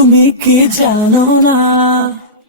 তুমি কি জানো না,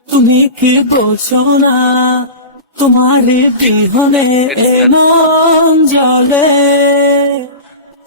তুমি কি বোঝো না, তোমার বিহনে এ মন জ্বলে।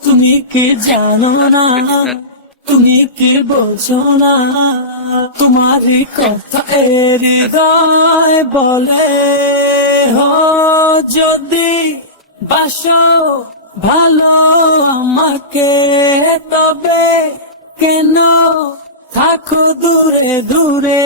তুমি কি জানো না, তুমি কি বোঝো না, তোমার কথা এ হৃদয় বলে। হো যদি বাসো ভালো আমাকে, তবে কেন থাকো দূরে দূরে।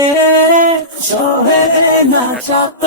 সহে না যত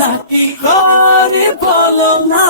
নাকি করে বলো না,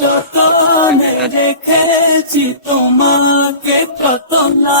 যতনে রেখেছি তোমাকে কত না।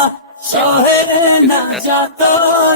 সহে না যত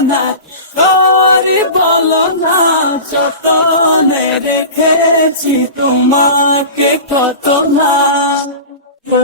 না করে বলো না, যতনে রেখেছি তোমাকে কত না। ও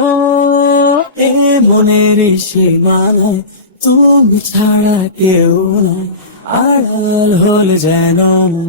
এ মনের সীমানায় তুমি ছাড়া কেউ নাই, আড়াল হলে যেন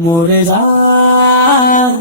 মরে যায়।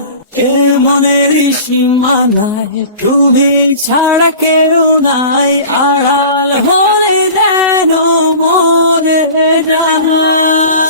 এ মনের সীমানায় তুমি ছাড়া কেউ নাই, আড়াল হলে যেন মরে যায়।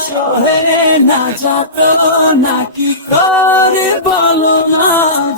সহে না যত নাকি করে বলো না,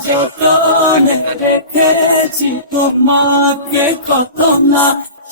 যতনে রেখেছি তোমাকে কত না।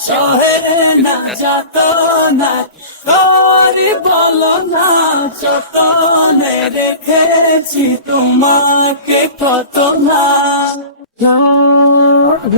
সহে না যত না করে বলো না, যতনে রেখেছি তোমাকে কত না।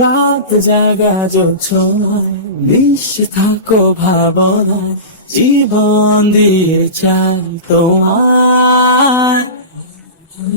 রাত জাগা যোছনায় মিশে থাকো ভাবনায়, জীবন দিয়ে চাই তোমার।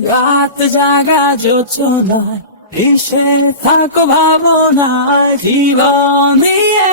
রাত জাগা যোছনায় মিশে থাকো ভাবনায়, জীবন দিয়ে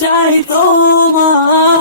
চাই তোমার।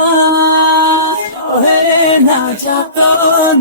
সহে না যত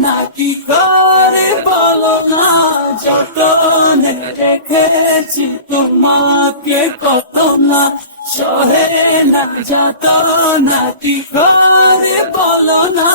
নাকি করে বলো না, যতনে রেখেছি তোমাকে কত না। সহে না যত নাকি করে বলো না,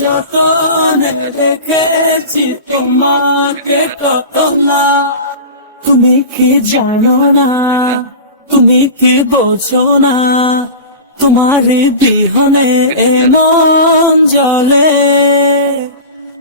যতনে রেখেছি তোমাকে কত না। তুমি কি জানো না, তুমি কি বোঝো না, তোমার বিহনে এ মন জ্বলে।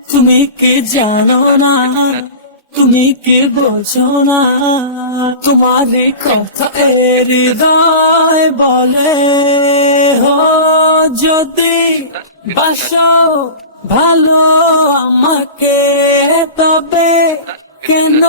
তুমি কি জানো না, তুমি কি বোঝো না, তোমার কথা এ হৃদয় বলে। হো যদি বাসো ভালো আমাকে, তবে কেন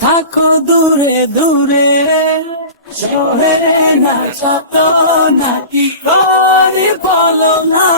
থাকো দূরে দূরে। সহে না যত নাকি করে বলো না,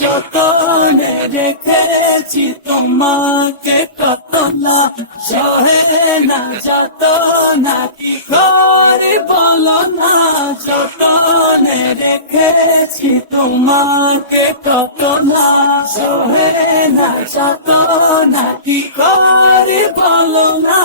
যতনে রেখেছি তোমাকে কত না। সহে না যত নাকি করে বলো না, যতনে রেখেছি তোমাকে কত না। সহে না যত নাকি করে বলো না,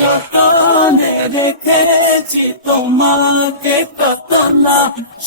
যতনে রেখেছি তোমাকে কত না।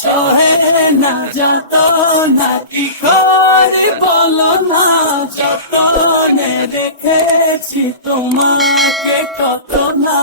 সহে না যত নাকি করে বলো না, যতনে রেখেছি তোমাকে কত না।